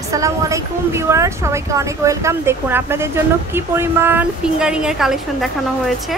আসসালামু আলাইকুম ভিউয়ার্স, সবাইকে অনেক ওয়েলকাম। দেখুন আপনাদের জন্য কি পরিমাণ ফিঙ্গারিং এর কালেকশন দেখানো হয়েছে।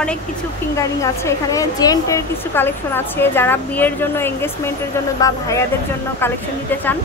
অনেক কিছু ফিঙ্গারিং আছে এখানে। জেন্টের কিছু কালেকশন আছে, যারা বিয়ের জন্য, এঙ্গেজমেন্টের জন্য বা ভাইয়াদের জন্য কালেকশন নিতে চান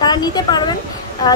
তারা নিতে পারবেন।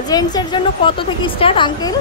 জেন্টসের জন্য কত থেকে স্টার্ট আঙ্কেল?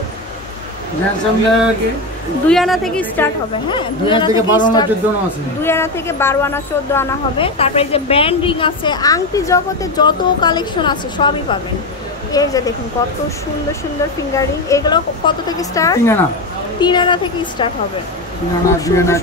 2 আনা থেকে স্টার্ট হবে। হ্যাঁ, 2 আনা থেকে 12 আনা 14 আনা আছে। 2 আনা থেকে 12 আনা 14 আনা হবে। তারপরে যে ব্যান্ড রিং আছে, আংটি জগতে যত কালেকশন আছে সবই পাবেন। এই যে দেখুন কত সুন্দর সুন্দর ফিঙ্গার রিং, এগুলো কত থেকে স্টার্ট? 3 আনা থেকে স্টার্ট হবে। 3 আনা 2 আনা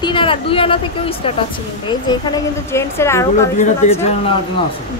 3 আনা 2 আনা থেকেও স্টার্ট আছে। কিন্তু এই যে এখানে কিন্তু জেন্টসের আরো কালেকশন আছে।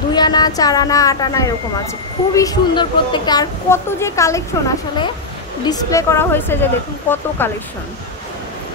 2 আনা 4 আনা 8 আনা এরকম আছে। খুবই সুন্দর প্রত্যেকটা। আর কত যে কালেকশন আসলে ডিসপ্লে করা হয়েছে, যে দেখুন কত কালেকশন।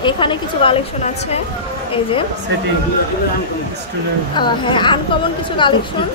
এখানে কিছু কালেকশন আছে, এই যে হ্যাঁ আনকমন কিছু কালেকশন,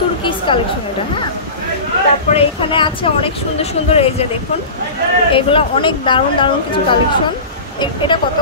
তুর্কিশ কালেকশন এটা। হ্যাঁ, তারপরে এখানে আছে অনেক সুন্দর সুন্দর, এই যে দেখুন এগুলো অনেক দারুণ দারুণ কিছু কালেকশন। এটা কত?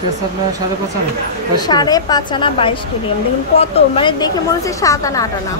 5.5 আনা 22 কেডিএম। দেখুন কত, মানে দেখে মনে হচ্ছে 7 আনা 8 আনা।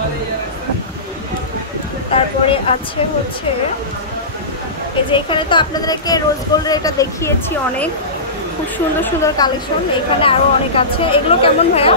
তারপরে আছে হচ্ছে এই যে এখানে তো আপনাদেরকে রোজ গোল্ডের এটা দেখিয়েছি, অনেক খুব সুন্দর সুন্দর কালেকশন। এখানে আরো অনেক আছে। এগুলো কেমন ভাইয়া?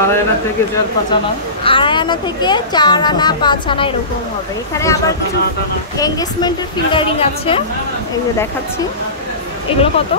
2.5 আনা থেকে 4-5 আনা। 2.5 আনা থেকে 4 আনা 5 আনা এরকম হবে। এখানে আবার কিছু এঙ্গেজমেন্টের ফিঙ্গারিং আছে, এই যে দেখাচ্ছি। এগুলো কত?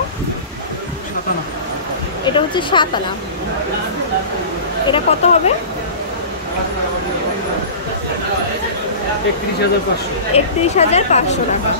7 আনা। এটা হচ্ছে 7 আনা। এটা কত হবে? 31,500 টাকা।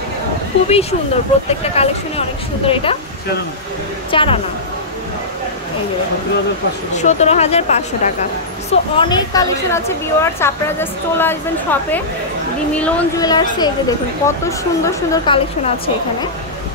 খুবই সুন্দর, প্রত্যেকটা কালেকশনে অনেক সুন্দর। এটা 4 আনা, 17,500 টাকা। সো অনেক কালেকশন আছে ভিউয়ার্স, আপনারা জাস্ট চলে আসবেন শপে, দি মিলন জুয়েলার্সে। এই যে দেখুন কত সুন্দর সুন্দর কালেকশন আছে এখানে।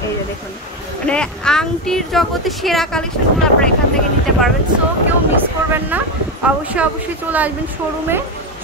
এই যে দেখুন, মানে আংটির জগতে সেরা কালেকশনগুলো আপনারা এখান থেকে নিতে পারবেন। সো কেউ মিস করবেন না, অবশ্যই চলে আসবেন শোরুমে।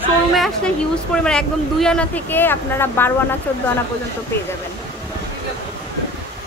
শোরুমে আসলে হিউজ পরিমাণে একদম 2 আনা থেকে আপনারা 12 আনা 14 আনা পর্যন্ত পেয়ে যাবেন।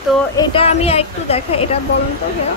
তো এটা আমি একটু দেখাই, এটা বলুন তো ভাইয়া।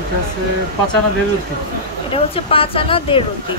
এটা আছে 5 আনা 1.5 রতি। এটা হচ্ছে 5 আনা 1.5 রতি,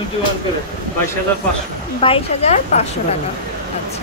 21 করে 22,500। 22,500 টাকা। আচ্ছা,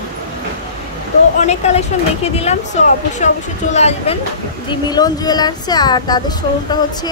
তো অনেক কালেকশন দেখিয়ে দিলাম। সো অবশ্যই চলে আসবেন দি মিলন জুয়েলার্সে। আর তাদের শোরুমটা হচ্ছে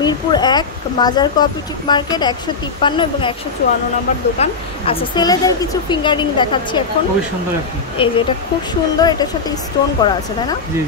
মিরপুর 1, মাজার কোঅপারেটিভ মার্কেট, 153 এবং 154 নম্বর দোকান। আচ্ছা, ছেলেদের কিছু ফিঙ্গারিং দেখাচ্ছি এখন। খুবই সুন্দর একটা, এই যে এটা খুব সুন্দর, এটার সাথে স্টোন করা আছে, তাই না? জি,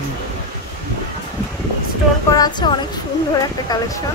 স্টোন করা আছে, অনেক সুন্দর একটা কালেকশন।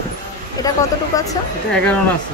এটা কতটুকু আছে? এটা 11 আনা আছে।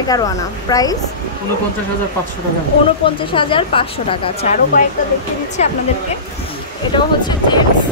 11 আনা, প্রাইস 49,500 টাকা। 49,500 টাকা। আছে আরো কয়েকটা দেখিয়ে দিচ্ছি আপনাদেরকে। এটাও হচ্ছে জেন্টস।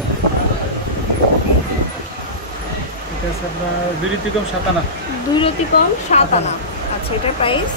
এটা আছে আপনার 2 রতি কম 7 আনা। 2 রতি কম 7 আনা। আচ্ছা, এটার প্রাইস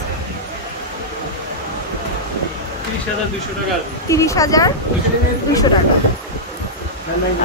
30,200 টাকা। 30,200 টাকা।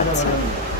আচ্ছা,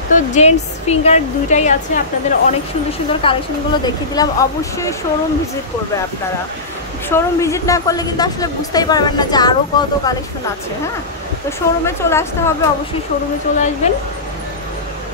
তো জেন্টস ফিঙ্গার দুইটাই আছে। আপনাদের অনেক সুন্দর সুন্দর কালেকশনগুলো দেখিয়ে দিলাম। অবশ্যই শোরুম ভিজিট করবে আপনারা। শোরুম ভিজিট না করলে কিন্তু আসলে বুঝতেই পারবেন না যে আরও কত কালেকশন আছে। হ্যাঁ, তো শোরুমে চলে আসতে হবে, অবশ্যই শোরুমে চলে আসবেন।